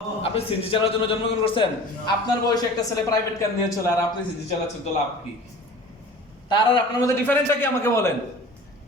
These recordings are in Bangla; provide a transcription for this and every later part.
আপনি সিজি চালানোর জন্য জন্মগ্রহণ করছেন, আপনার বয়সে একটা ছেলে প্রাইভেট কার নিয়ে চলে আর আপনি সিজি চালাচ্ছেন, তো লাভ কি? তার আর আপনার মধ্যে ডিফারেন্সটা কি আমাকে বলেন?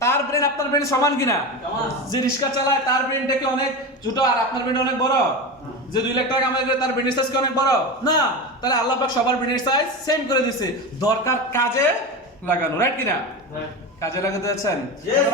তার ব্রেন আপনার ব্রেন সমান কিনা? যে রিক্সা চালায় তার ব্রেনটা কি অনেক ছোট আর আপনার ব্রেন অনেক বড়? যে 2 লাখ টাকা কামাই করে তার ব্রেনের সাইজ কি অনেক বড় না? তাহলে আল্লাহ পাক সবার ব্রেনের সাইজ সেম করে দিয়েছে, দরকার কাজে লাগানো, রাইট কিনা? কাজে লাগাতে যাচ্ছেন।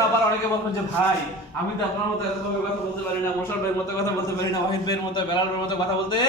আবার অনেকে বলবেন যে ভাই আমি তো আপনার মতো এতভাবে কথা বলতে পারি না, মোশারফ ভাইয়ের মতো কথা বলতে পারি না, ওয়াহিদ ভাইয়ের মতো, বেলাল ভাইয়ের মতো কথা বলতে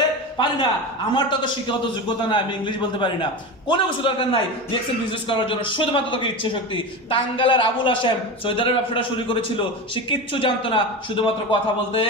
পারি না, আমার তো শিক্ষাগত যোগ্যতা না, আমি ইংলিশ বলতে পারি না। কোনো কিছু দরকার নাই ডিএক্সএল বিজনেস করার জন্য, শুধুমাত্র তোকে ইচ্ছে শক্তি। টাঙ্গালের আবুল হাশেম সৈদারের ব্যবসাটা শুরু করেছিল, সে কিচ্ছু জানতো না, শুধুমাত্র কথা বলতে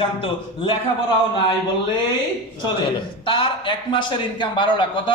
জানতো, লেখাপড়াও নাই বললেই চলে। তার 1 মাসের ইনকাম 12 লাখ। কত?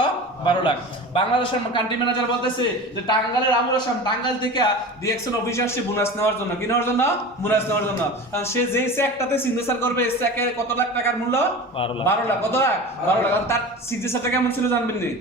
12 লাখ। বাংলাদেশের কান্ট্রি ম্যানেজার বলতেছে যে টাঙ্গালের আবুল হাশেম টাঙ্গাল থেকে ডিএক্সএল অফিসে আসছে বোনাস নেওয়ার জন্য। কি নেওয়ার জন্য? বোনাস নেওয়ার জন্য। কারণ সে যেই চেকটাতে সিগনেচার করবে, এই চেকের কত লাখ টাকার মূল্য? 12 লাখ। কত লাখ? 12 লাখ। তার সিগনেচারটা কেমন ছিল জানবেন নি?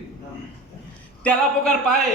তেলা পোকার পায়ে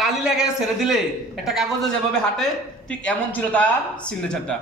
কালি লাগে ছেড়ে দিলে একটা কাগজে যেভাবে হাঁটে, ঠিক এমন ছিল তার সিগনেচারটা।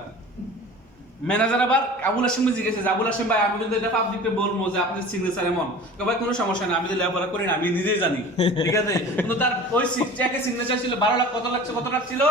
ম্যানেজার আবার আবুল হাশিম জিজ্ঞেস করছে, আবুল হাশিম ভাই আমি কিন্তু এটা পাবলিককে বলবো যে আপনার সিগনেচার এমন? ভাই কোনো সমস্যা না, আমি তো লেখাপড়া করি না, আমি নিজেই জানি, ঠিক আছে? কিন্তু তার ওই চেকে সিগনেচার ছিল 12 লাখ। কত লাখ ছিল?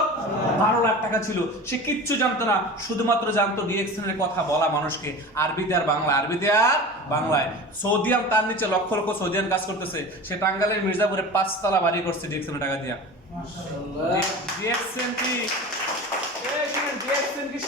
12 লাখ টাকা ছিল। সে কিচ্ছু জানতো না, শুধুমাত্র জানতো ডিএক্সএল এর কথা বলা মানুষকে, আরবিতে আর বাংলা, আরবিতে আর বাংলায়। সৌদিয়ান তার নিচে লক্ষ লক্ষ সৌদিয়ান কাজ করতেছে। সে টাঙ্গাইলের মির্জাপুরে 5 তলা বাড়ি করছে ডিএক্সএল টাকা দিয়া। মাশাআল্লাহ। ডিএক্সএল কি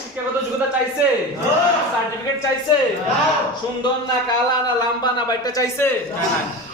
শিক্ষাগত যোগ্যতা চাইছে? সার্টিফিকেট চাইছে? সুন্দর না, কালা না, লম্বা না, বাইটা চাইছে?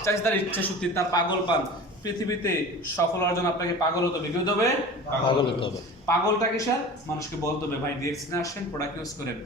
চাইছে তার ইচ্ছা শক্তি, তার পাগলপান। পৃথিবীতে সফল হওয়ার জন্য আপনাকে পাগল হতে হবে। কি হতে হবে? পাগল হতে হবে। পাগলটা কি স্যার? মানুষকে বলতে হবে ভাই ডিএক্সএল আসেন, প্রোডাক্ট ইউজ করেন।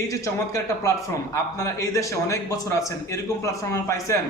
এই যে চমৎকার একটা প্ল্যাটফর্ম, আপনারা এই দেশে অনেক বছর আছেন, এরকম প্ল্যাটফর্ম আর পাইছেন?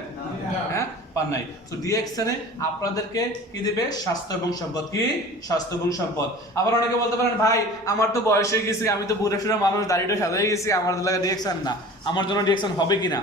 হ্যাঁ, পান নাই। তো ডিএক্সএল আপনাদেরকে কি দিবে? স্বাস্থ্য এবং সম্পদ। কি? স্বাস্থ্য এবং সম্পদ। আবার অনেকে বলতে পারেন ভাই আমার তো বয়স হয়ে গেছে, আমি তো বুড়ো শুনে মানুষ, দাড়িটা সাদা হয়ে গেছি, আমার তো লাগে ডিএক্সএল না, আমার জন্য ডিএক্সএল হবে কিনা?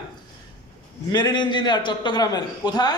মেরিন ইঞ্জিনিয়ার চট্টগ্রামের, কোথায়?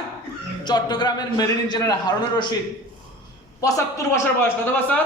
চট্টগ্রামের মেরিন ইঞ্জিনিয়ার হারুনুর রশিদ, 75 বছর বয়স। কত বছর?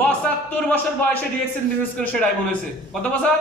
75 বছর বয়সে ডিএক্সএল বিজনেস করে সে ডায়মন্ড হয়েছে। কত বছর?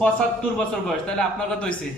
75 বছর বয়স। তাহলে আপনার কত হয়েছে?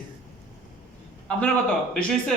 আপনার কত বেশি হয়েছে?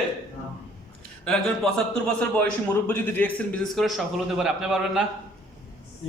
তাহলে একজন 75 বছর বয়সী মুরব্বী যদি ডিএক্সএল বিজনেস করে সফল হতে পারে, আপনি পারবেন না?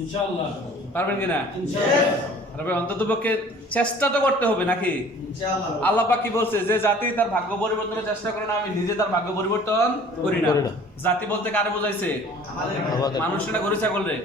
ইনশাআল্লাহ পারবেন কিনা? ইনশাআল্লাহ। অন্ততপক্ষে চেষ্টা তো করতে হবে নাকি? ইনশাআল্লাহ। আল্লাহ পাক কি বলছে? যে জাতি তার ভাগ্য পরিবর্তনের চেষ্টা করে না, আমি নিজে তার ভাগ্য পরিবর্তন করি না। জাতি বলতে কারে বোঝাইছে? মানুষটা গরু ছাগল রে।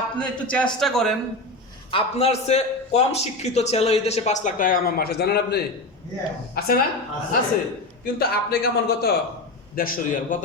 আপনি একটু চেষ্টা করেন, আপনার চেয়ে কম শিক্ষিত ছেলে এই দেশে 5 লাখ টাকা আমার মাসে, জানেন আপনি? আছে না? আছে। কিন্তু আপনি কেমন? কত? 150 রিয়াল। কত?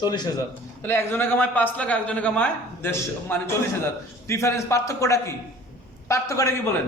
40,000। তাহলে একজনে কামায় 5 লাখ, একজনে কামায় 150, মানে 40,000। ডিফারেন্স, পার্থক্যটা কি? পার্থক্যটা কি বলেন?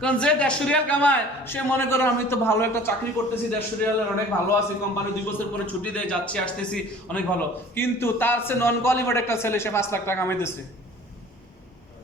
কারণ যে 150 রিয়াল কামায় সে মনে করে আমি তো ভালো একটা চাকরি করতেছি, 150 রিয়ালের অনেক ভালো আছি, কোম্পানি 2 বছর পরে ছুটি দেয়, যাচ্ছি আসতেছি, অনেক ভালো। কিন্তু তার সে নন কোয়ালিফাইড একটা ছেলে, সে 5 লাখ টাকা কামাইতেছে।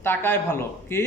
টাকায় ভালো। কি?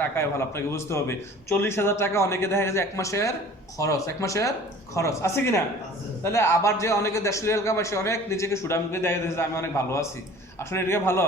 টাকায় ভালো। আপনাকে বুঝতে হবে 40,000 টাকা অনেকে দেখা গেছে 1 মাসের খরচ, 1 মাসের খরচ আছে কিনা? তাহলে আবার যে অনেকে 150 রিয়াল কামায় সে অনেক নিজেকে সুডামকে দেখা যাচ্ছে আমি অনেক ভালো আছি। আসলে এটা ভালো?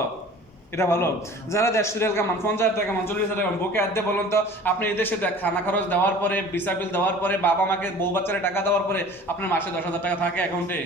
এটা ভালো? যারা 150 রিয়াল কামান, 50,000 টাকা কামান, 40,000 টাকা কামান, বুকে হাত দিয়ে বলুন তো, আপনি এই দেশে খানা খরচ দেওয়ার পরে, ভিসা বিল দেওয়ার পরে, বাবা মাকে বউ বাচ্চারা টাকা দেওয়ার পরে আপনার মাসে 10,000 টাকা থাকে অ্যাকাউন্টে?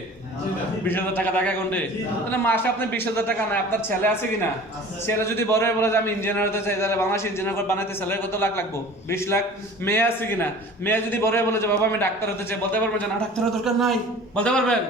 20,000 টাকা থাকে অ্যাকাউন্টে? তাহলে মাসে আপনি 20,000 টাকা নাই, আপনার ছেলে আছে কিনা? ছেলে যদি বড় হয়ে বলে যে আমি ইঞ্জিনিয়ার হতে চাই, তাহলে বাংলাদেশ ইঞ্জিনিয়ার বানাইতে স্যালারি কত লাখ লাগবে? 20 লাখ। মেয়ে আছে কিনা? মেয়ে যদি বড় হয়ে বলে যে বাবা আমি ডাক্তার হতে চাই, বলতে পারবেন যে না ডাক্তারের দরকার নাই? বলতে পারবেন?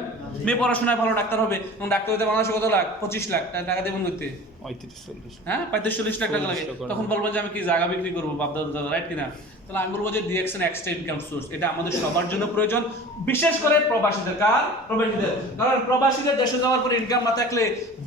মেয়ে পড়াশোনায় ভালো, ডাক্তার হবে, এবং ডাক্তার হতে বাংলাদেশে কত লাখ? 25 লাখ। তাহলে টাকা দেবেন করতে 35-40। হ্যাঁ, 35-40 লাখ টাকা লাগে। তখন বলবেন যে আমি কি জায়গা বিক্রি করবো, বাপদাদা, রাইট কিনা? তাহলে আমি বলবো যে ডিএক্সএল এক্সট্রা ইনকাম সোর্স, এটা আমাদের সবার জন্য প্রয়োজন, বিশেষ করে প্রবাসীদের। কার? প্রবাসীদের। কারণ প্রবাসীদের দেশে যাওয়ার পরে ইনকাম না থাকলে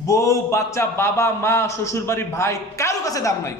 বউ বাচ্চা, বাবা মা, শ্বশুর বাড়ি, ভাই, কারো কাছে দাম নাই।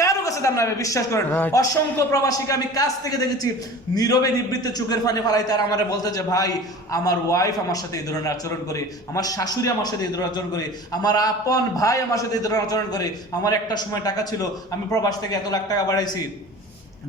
কারো কাছে দাম নাই, বিশ্বাস করেন। অসংখ্য প্রবাসীকে আমি কাছ থেকে দেখেছি নীরবে নিবৃত্তে চোখের পানি ফেলাই, তারা আমারে বলতে যে ভাই আমার ওয়াইফ আমার সাথে এই ধরনের আচরণ করে, আমার শাশুড়ি আমার সাথে এই ধরনের আচরণ করে, আমার আপন ভাই আমার সাথে এই ধরনের আচরণ করে। আমার একটা সময় টাকা ছিল, আমি প্রবাস থেকে এত লাখ টাকা বাড়াইছি,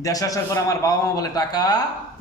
দেশ আসার পর আমার বাবা মা বলে টাকা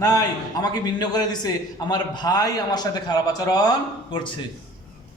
নাই, আমাকে ভিন্ন করে দিছে, আমার ভাই আমার সাথে খারাপ আচরণ করছে।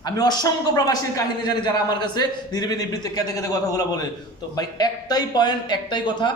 আমি অসংখ্য প্রবাসীর কাহিনী জানি যারা আমার কাছে নির্বিবৃত্তে কেঁদে কেঁদে কথাগুলো বলে। তো ভাই একটাই পয়েন্ট, একটাই কথা,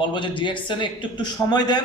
বলবো যে ডিএক্সএনে একটু একটু সময় দেন,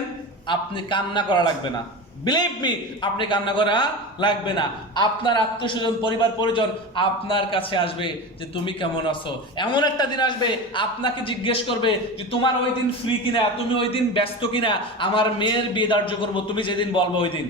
আপনি কান্না করা লাগবে না, বিলিভ মি, আপনি কান্না করা লাগবে না। আপনার আত্মীয়স্বজন, পরিবার পরিজন আপনার কাছে আসবে যে তুমি কেমন আছো। এমন একটা দিন আসবে আপনাকে জিজ্ঞেস করবে যে তোমার ওই দিন ফ্রি কিনা, তুমি ওই দিন ব্যস্ত কিনা, আমার মেয়ের বিয়ে ধার্য করবো, তুমি যেদিন বলবো ওই দিন।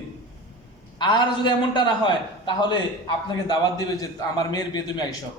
আর যদি এমনটা না হয় তাহলে আপনাকে দাওয়াত দিবে যে আমার মেয়ের বিয়ে তুমি আইসো।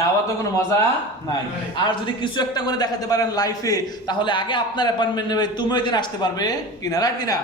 দাওয়াতে কোনো মজা নাই। আর যদি কিছু একটা করে দেখাতে পারেন লাইফে, তাহলে আগে আপনার অ্যাপয়েন্টমেন্ট নেবে, তুমি ওই দিন আসতে পারবে কিনা, রাইট কিনা?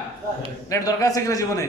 রাইট, দরকার আছে কিনা জীবনে?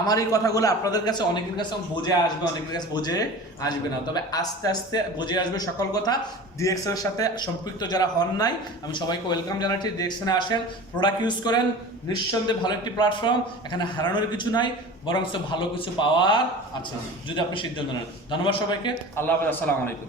আমার এই কথাগুলো আপনাদের কাছে অনেকের কাছে বুঝে আসবে, অনেকের কাছে বুঝে আসবে না, তবে আস্তে আস্তে বুঝে আসবে সকল কথা। ডিএক্সএন এর সাথে সম্পৃক্ত যারা হন নাই, আমি সবাইকে ওয়েলকাম জানাচ্ছি। ডিএক্সএনে আসেন, প্রোডাক্ট ইউজ করেন, নিঃসন্দেহে ভালো একটি প্ল্যাটফর্ম। এখানে হারানোর কিছু নাই, বরং ভালো কিছু পাওয়ার আছে যদি আপনি সিদ্ধান্ত নেন। ধন্যবাদ সবাইকে, আল্লাহ হাফেজ, আসসালামু আলাইকুম।